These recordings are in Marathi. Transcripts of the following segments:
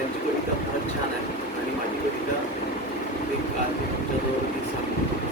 त्यांची कविता फारच छान आहे आणि माझी कविता एक आज मी तुमच्याजवळ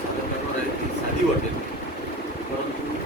सादर करणार आहे ती साधी वाटेल, परंतु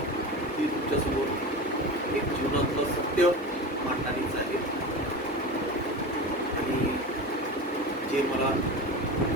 ती तुमच्यासमोर एक जीवनातलं सत्य मांडणारीच आहे. आणि जे मला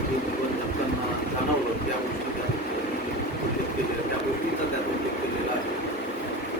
जे जीवन जगताना जाणवलं त्या गोष्टी त्यात उल्लेख केलेल्या, त्या गोष्टींचा त्यात उल्लेख केलेला आहे.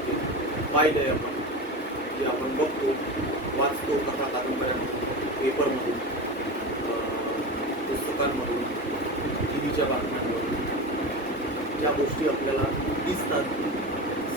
जे पाहिलं आहे आपण, जे आपण बघतो, वाचतो कथा कादंबऱ्यांमधून, पेपरमधून, पुस्तकांमधून, टी व्हीच्या बातम्यांमधून, ज्या गोष्टी आपल्याला दिसतात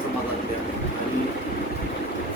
समाजातल्या आणि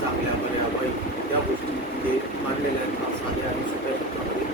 चांगल्या बऱ्या वाईट त्या गोष्टी ते मांडलेल्या आहेत फार साध्या आणि सोप्या शब्दामध्ये.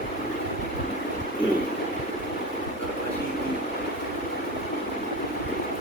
अशी ही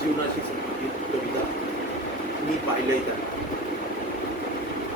जीवनाशी संबंधित कविता मी पाहिलंय त्या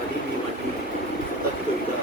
आणि मी माझी स्वतःची कविता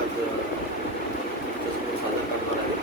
आज तुमच्यासमोर सादर करणार आहे.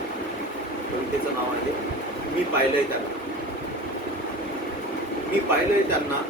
कवितेचं नाव आहे मी पाहिलंय त्यांना. मी पाहिलंय त्यांना,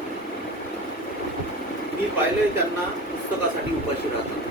मी पाहिलंय त्यांना पुस्तकासाठी उपाशी राहतात.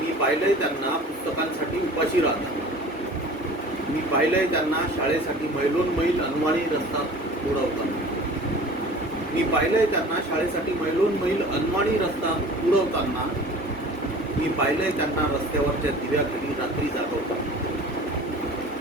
मी पाहिलंय त्यांना पुस्तकांसाठी उपाशी राहतात. मी पाहिलंय त्यांना शाळेसाठी मैलोनमैल अनवाणी रस्ता उडवताना. मी पाहिलंय त्यांना शाळेसाठी मैलोनमैल अनवाणी रस्ता उडवताना. मी पाहिलंय त्यांना रस्त्यावरच्या दिव्याखाली रात्री जागवताना.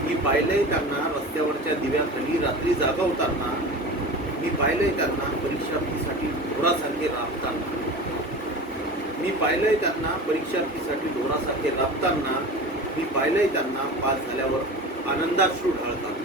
मी पाहिलंय त्यांना रस्त्यावरच्या दिव्याखाली रात्री जागवताना. मी पाहिलंय त्यांना परीक्षा फीसाठी ढोरासारखे राबताना. मी पाहिलंय त्यांना परीक्षा फीसाठी ढोरासारखे राबताना. मी पाहिलंय त्यांना पास झाल्यावर आनंदाश्रू ढाळताना.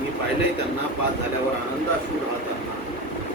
मी पाहिलंय त्यांना पास झाल्यावर आनंदाश्रू ढाळताना.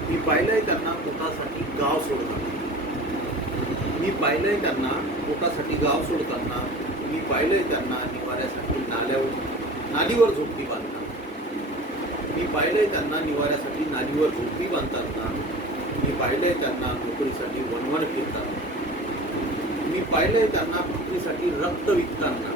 मी पाहिलंय त्यांना पोटासाठी गाव सोडताना. मी पाहिलंय त्यांना पोटासाठी गाव सोडताना. मी पाहिलंय त्यांना निवाऱ्यासाठी नालीवर झोपडी बांधताना. मी पाहिलंय त्यांना निवाऱ्यासाठी नालीवर झोपडी बांधताना. मी पाहिलंय त्यांना नोकरीसाठी वणवण फिरताना. मी पाहिलंय त्यांना भाकरीसाठी रक्त विकताना.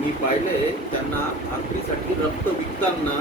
मी पाहिलंय त्यांना भाकरीसाठी रक्त विकताना.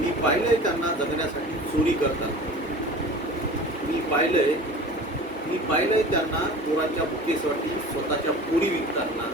मी पाहिलंय त्यांना जगण्यासाठी चोरी करताना. मी पाहिलंय त्यांना चोराच्या भुकेसाठी स्वतःच्या पोरी विकताना.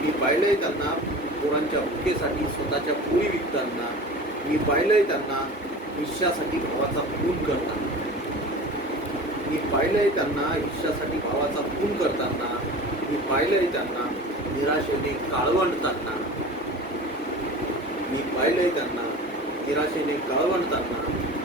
मी पाहिलंय त्यांना चोरांच्या भुकेसाठी स्वतःच्या पोरी विकताना. मी पाहिलंय त्यांना ईर्ष्यासाठी भावाचा खून करताना. मी पाहिलंय त्यांना ईर्ष्यासाठी भावाचा खून करताना. मी पाहिलंय त्यांना निराशेने काळवंडताना. मी पाहिलंय त्यांना निराशेने काळवंडताना.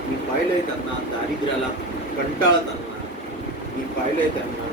मी पाहिलंय त्यांना दारिद्र्याला कंटाळताना. मी पाहिलंय त्यांना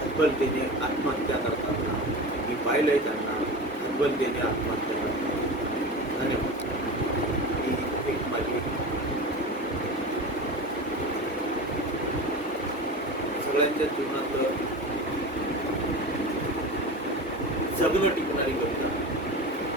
हतबलतेने आत्महत्या करताना. मी पाहिलंय त्यांना हतबलतेने आत्महत्या करताना. धन्यवाद. ही एक माझी सगळ्यांच्या जीवनात जगणं टिकणारी कविता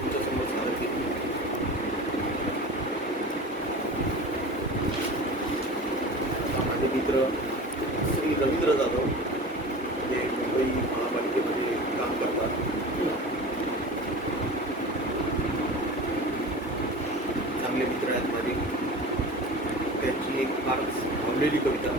तुमच्यासमोर सादर केली. आता माझे मित्र श्री रवींद्र जाधव जे मुंबई महापालिकेमध्ये काम करतात. चांगले मित्र आहेत माझे. त्यांची एक फार भावलेली कविता.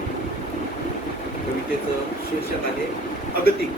कवितेचं शीर्षक आहे अगतिक.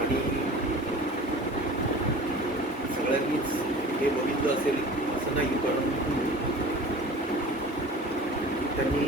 आणि सगळ्यांनीच हे बघितलं असेल असं नाही, परंतु त्यांनी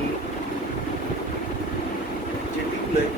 जे टिकलंय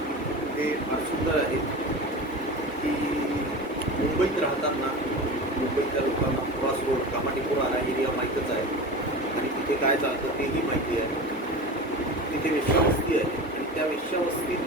ते फार सुंदर आहे की मुंबईत राहताना मुंबईच्या लोकांना पुरास रोड कामाटीपुरा हा एरिया माहीतच आहे आणि तिथे काय चालतं तेही माहिती आहे. तिथे वेश्यावस्ती आहे आणि त्या वेश्यावस्तीत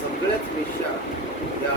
सगळ्याच वेश्या त्या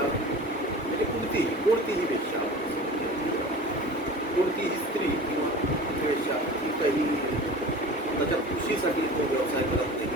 म्हणजे कोणतीही वेश्या, कोणतीही स्त्री किंवा वेश्या ती काही त्याच्या खुशीसाठी तो व्यवसाय करत नाही,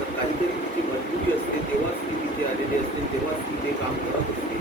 तर काहीतरी तिची मजबुरी असते तेव्हाच ती तिथे आलेली असते, तेव्हाच ती ते काम करत असते.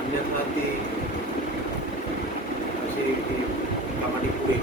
अन्यथा ते असे कामाने पुढे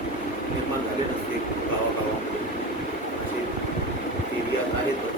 निर्माण झाले नसते. गावागावामध्ये असे एरियाज आहेतच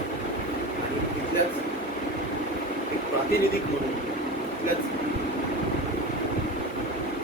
आणि तिथल्याच एक प्रातिनिधिक म्हणून तिथल्याच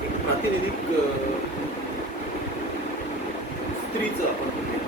एक प्रातिनिधिक स्त्रीचं आपण म्हणूया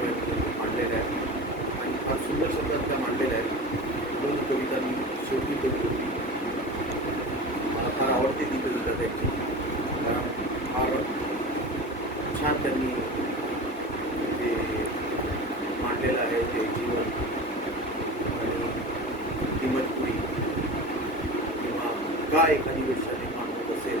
का एखादी वेश्या निर्माण होत असेल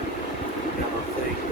त्यामागचं एक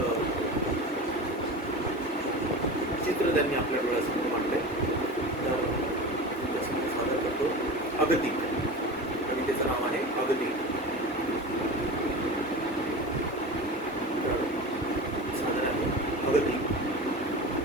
चित्र त्यांनी आपल्या डोळ्यासमोर मांडलंय. तर तुमच्यासमोर सादर करतो अगतिक. कवितेचं नाव आहे अगतिक. तर सादर आहे अगतिक.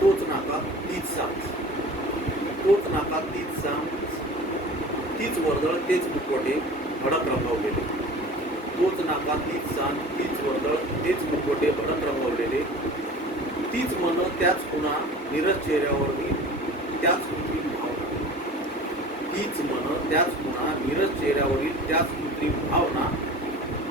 तोच नाका तीच सांग, तोच नाका तीच सांग, तीच वर्दळ तेच मुखवटे भडक रंगवलेले. तोच नाका तीच सांग, तीच वर्दळ तेच मुखवटे भडक रंगवलेले. तीच मन त्याच पुन्हा नीरज चेहऱ्यावरही त्याच कृत्रिम भावना. तीच मन त्याच पुन्हा नीरज चेहऱ्यावरील त्याच कृत्रिम भावना.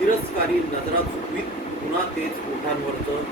तिरस्कारी नजरा चुकवीत पुन्हा तेच ओठांवरचं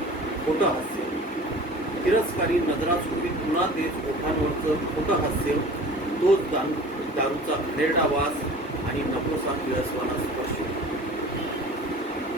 खोटं हास्य. तिरस्कारी नजरा चुकवीत पुन्हा तेच ओठांवरचं खोटं हास्य. तोच दारूचा घाणेरडा वास आणि नकोसा किळसवाना स्पर्श.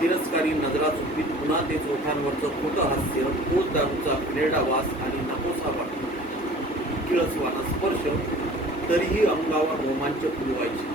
तिरस्कारी नजरा चुकवीत पुन्हा तेच ओठांवरचं खोटं हास्य. तोच दारूचा घाणेरडा वास आणि नकोसा किळसवाना स्पर्श. तरीही अंगावर रोमांच फुलवायचे,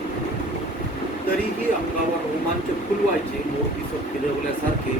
तरीही अंगावर रोमांच फुलवायचे. मोरपिस फिरवल्यासारखे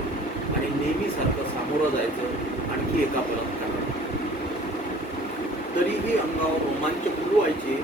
आणि नेहमीसारखं सामोरं जायचं आणखी एका बलात्काराला. तरीही अंगावर रोमांच फुलवायचे,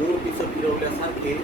मोरपिस फिरवल्यासारखे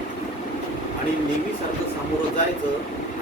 आणि नेहमीसारखं सामोरं जायचं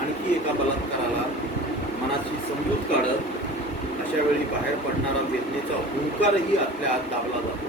आणखी एका बलात्काराला. मनाची समजूत काढत अशा वेळी बाहेर पडणारा वेदनेचा हुंकारही आतल्या आत दाबला जातो.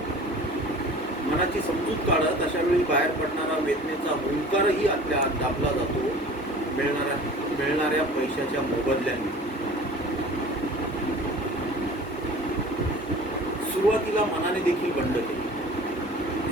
मनाची समजूत काढत अशा वेळी बाहेर पडणारा वेदनेचा हुंकारही आतल्या आत दाबला जातो. मिळणाऱ्या पैशाच्या मोबदल्याने. सुरुवातीला मनाने देखील बंड केलं,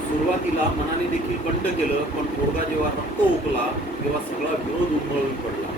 सुरुवातीला मनाने देखील बंड केलं, पण पोरगा जेव्हा रक्त ओकला तेव्हा सगळा विरोध उन्मळून पडला.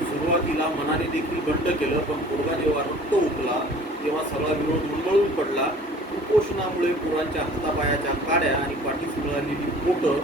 सुरुवातीला मनाने देखील बंड केलं, पण पोरगा जेव्हा रक्त ओकला तेव्हा सगळा विरोध उन्मळून पडला. कुपोषणामुळे पोरांच्या हातापायाच्या काड्या आणि पाठीस मिळालेली पोटं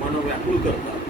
मन व्याकुळ करतात.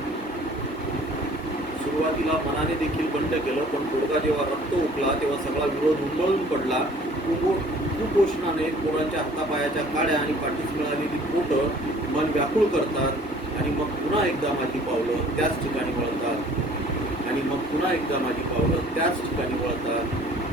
सुरुवातीला मनाने देखील बंड केलं, पण पोरगा जेव्हा रक्त ओकला तेव्हा सगळा विरोध उन्मळून पडला. कुपोषणाने पोरांच्या हातापायाच्या काड्या आणि पाठीस मिळालेली पोटं मन व्याकुळ करतात आणि मग पुन्हा एकदा माझी पावलं त्याच ठिकाणी वळतात आणि मग पुन्हा एकदा माझी पावलं त्याच ठिकाणी वळतात.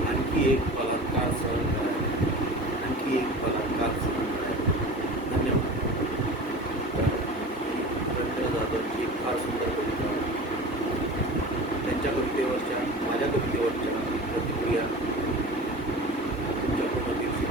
आणखी एक बलात्कार सहन करायला, आणखी एक बलात्कार सहन करायला. धन्यवाद. रवींद्र जाधवची एक फार सुंदर कविता. त्यांच्या कवितेवरच्या माझ्या कवितेवरच्या प्रतिक्रिया तुमच्याकडून दिवशी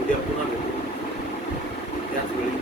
उद्या पुन्हा भेटू त्याच वेळी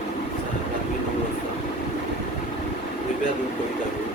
रात्री 9 वाजता वेगळ्या 2 कविता घेऊ.